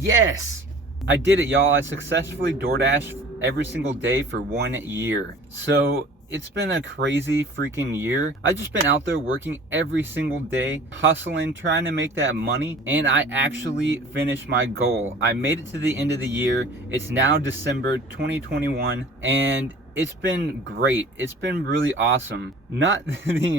Yes, I did it, y'all. I successfully DoorDash every single day for 1 year. So it's been a crazy freaking year. I've just been out there working every single day, hustling, trying to make that money, and I actually finished my goal. I made it to the end of the year. It's now December 2021, and it's been great. It's been really awesome. Not the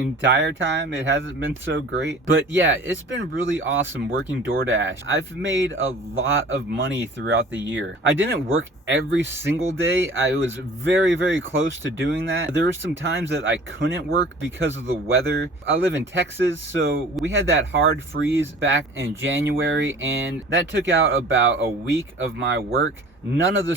entire time, it hasn't been so great, but yeah, it's been really awesome working DoorDash. I've made a lot of money throughout the year. I didn't work every single day. I was very, very close to doing that. There were some times that I couldn't work because of the weather. I live in Texas, so we had that hard freeze back in January, and that took out about a week of my work. None of the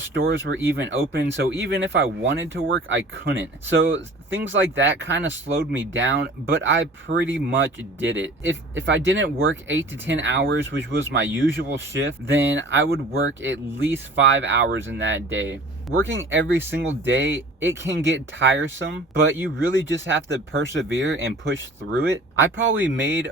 stores were even open, so even if I wanted to work, I couldn't. So things like that kind of slowed me down, but I pretty much did it. If I didn't work 8 to 10 hours, which was my usual shift, then I would work at least 5 hours in that day. Working every single day, it can get tiresome, but you really just have to persevere and push through it. I probably made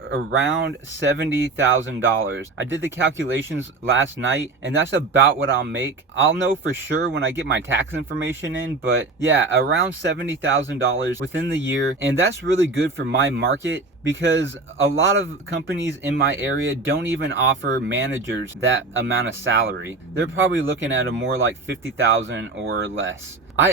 around $70,000. I did the calculations last night, and that's about what I'll make. I'll know for sure when I get my tax information in, but yeah, around $70,000 within the year, and that's really good for my market, because a lot of companies in my area don't even offer managers that amount of salary. They're probably looking at a more like $50,000 or less. I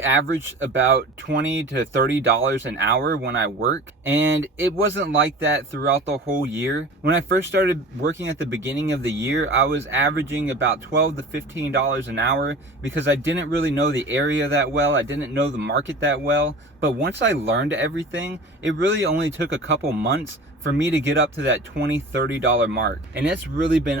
averaged about $20 to $30 an hour when I work, and it wasn't like that throughout the whole year. When I first started working at the beginning of the year, I was averaging about $12 to $15 an hour because I didn't really know the area that well. I didn't know the market that well. But once I learned everything, it really only took a couple months for me to get up to that $20, $30 mark. And it's really been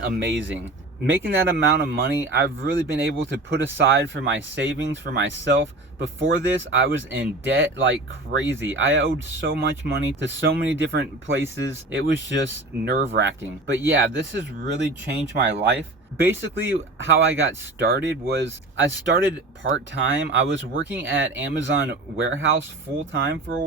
amazing. Making that amount of money, I've really been able to put aside for my savings for myself. Before this, I was in debt like crazy. I owed so much money to so many different places. It was just nerve-wracking. But yeah, this has really changed my life. Basically, how I got started was I started part-time. I was working at Amazon warehouse full-time for a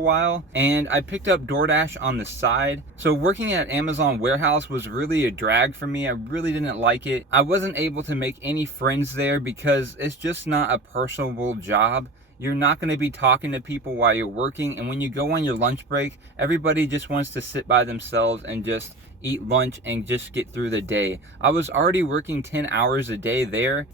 while, and I picked up DoorDash on the side. So working at Amazon warehouse was really a drag for me. I really didn't like it. I wasn't able to make any friends there because it's just not a personable job. You're not going to be talking to people while you're working, and when you go on your lunch break, everybody just wants to sit by themselves and just eat lunch and just get through the day. I was already working 10 hours a day there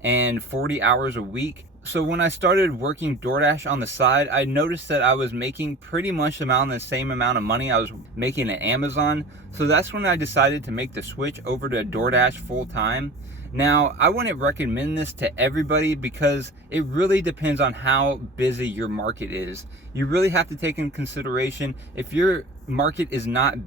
and 40 hours a week. So when I started working DoorDash on the side, I noticed that I was making pretty much the same amount of money I was making at Amazon. So that's when I decided to make the switch over to DoorDash full time. Now, I wouldn't recommend this to everybody because it really depends on how busy your market is. You really have to take in consideration if your market is not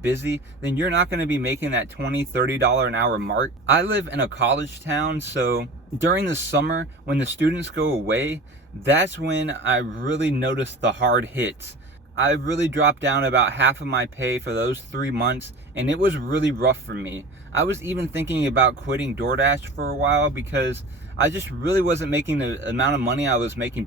busy, then you're not going to be making that $20, $30 an hour mark. I live in a college town, so during the summer when the students go away, that's when I really notice the hard hits. I really dropped down about half of my pay for those 3 months, and it was really rough for me. I was even thinking about quitting DoorDash for a while because I just really wasn't making the amount of money I was making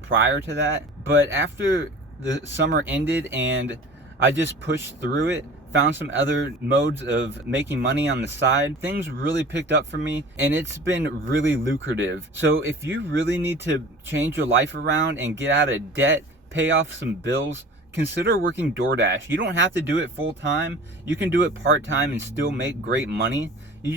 prior to that. But after the summer ended and I just pushed through it, found some other modes of making money on the side, things really picked up for me, and it's been really lucrative. So if you really need to change your life around and get out of debt, pay off some bills, consider working DoorDash. You don't have to do it full time. You can do it part time and still make great money. You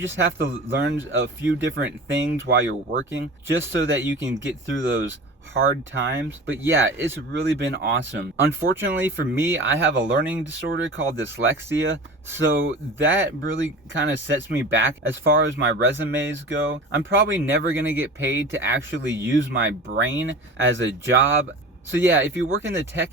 just have to learn a few different things while you're working just so that you can get through those hard times. But yeah, it's really been awesome. Unfortunately for me, I have a learning disorder called dyslexia, so that really kind of sets me back as far as my resumes go. I'm probably never going to get paid to actually use my brain as a job. So yeah, if you work in the tech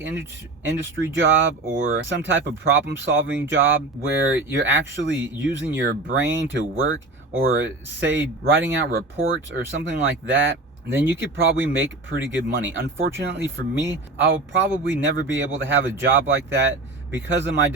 industry job or some type of problem solving job where you're actually using your brain to work, or say writing out reports or something like that, then you could probably make pretty good money. Unfortunately for me, I'll probably never be able to have a job like that because of my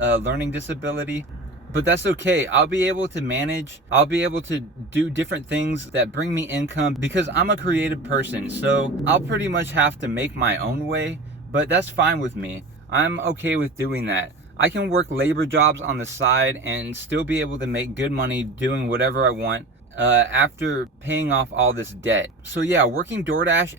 learning disability. But that's okay. I'll be able to manage. I'll be able to do different things that bring me income because I'm a creative person. So I'll pretty much have to make my own way, but that's fine with me. I'm okay with doing that. I can work labor jobs on the side and still be able to make good money doing whatever I want. after paying off all this debt. So yeah, working DoorDash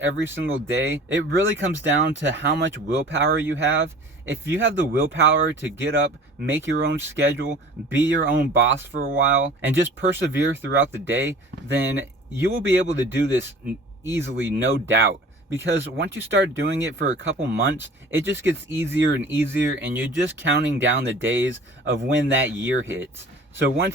every single day, it really comes down to how much willpower you have. If you have the willpower to get up, make your own schedule, be your own boss for a while, and just persevere throughout the day, then you will be able to do this easily, no doubt. Because once you start doing it for a couple months, it just gets easier and easier, and you're just counting down the days of when that year hits. So once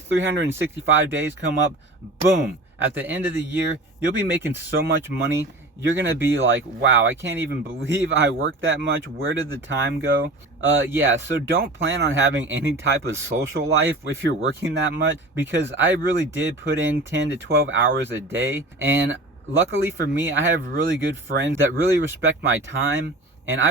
365 days come up, boom, at the end of the year, you'll be making so much money. You're gonna be like, wow, I can't even believe I worked that much. Where did the time go? Yeah, so don't plan on having any type of social life if you're working that much, because I really did put in 10 to 12 hours a day, and luckily for me, I have really good friends that really respect my time, and I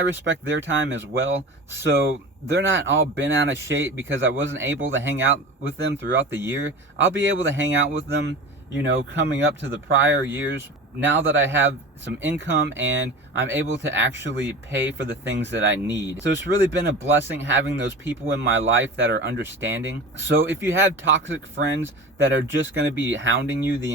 respect their time as well. So they're not all bent out of shape because I wasn't able to hang out with them throughout the year. I'll be able to hang out with them, you know, coming up to the prior years, now that I have some income and I'm able to actually pay for the things that I need. So it's really been a blessing having those people in my life that are understanding. So if you have toxic friends that are just going to be hounding you the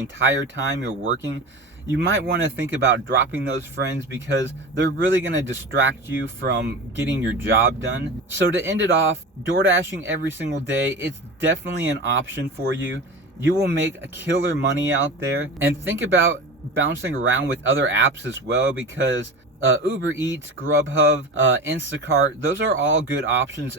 entire time you're working, you might want to think about dropping those friends, because they're really going to distract you from getting your job done. So to end it off, DoorDashing every single day, it's definitely an option for you. You will make a killer money out there. And think about bouncing around with other apps as well, because Uber Eats, Grubhub, Instacart, those are all good options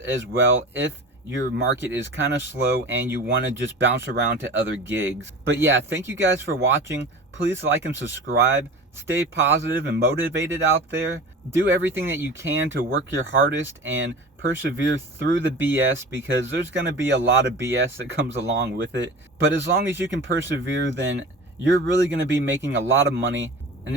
as well if your market is kind of slow and you want to just bounce around to other gigs. But yeah, thank you guys for watching. Please like and subscribe. Stay positive and motivated out there. Do everything that you can to work your hardest and persevere through the BS, because there's going to be a lot of BS that comes along with it. But as long as you can persevere, then you're really going to be making a lot of money, and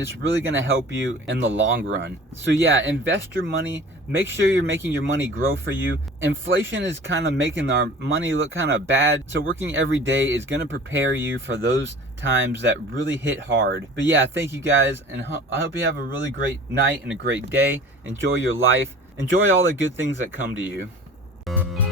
it's really going to help you in the long run. So yeah, invest your money. Make sure you're making your money grow for you. Inflation is kind of making our money look kind of bad. So working every day is going to prepare you for those times that really hit hard. But yeah, thank you guys, and I hope you have a really great night and a great day. Enjoy your life. Enjoy all the good things that come to you.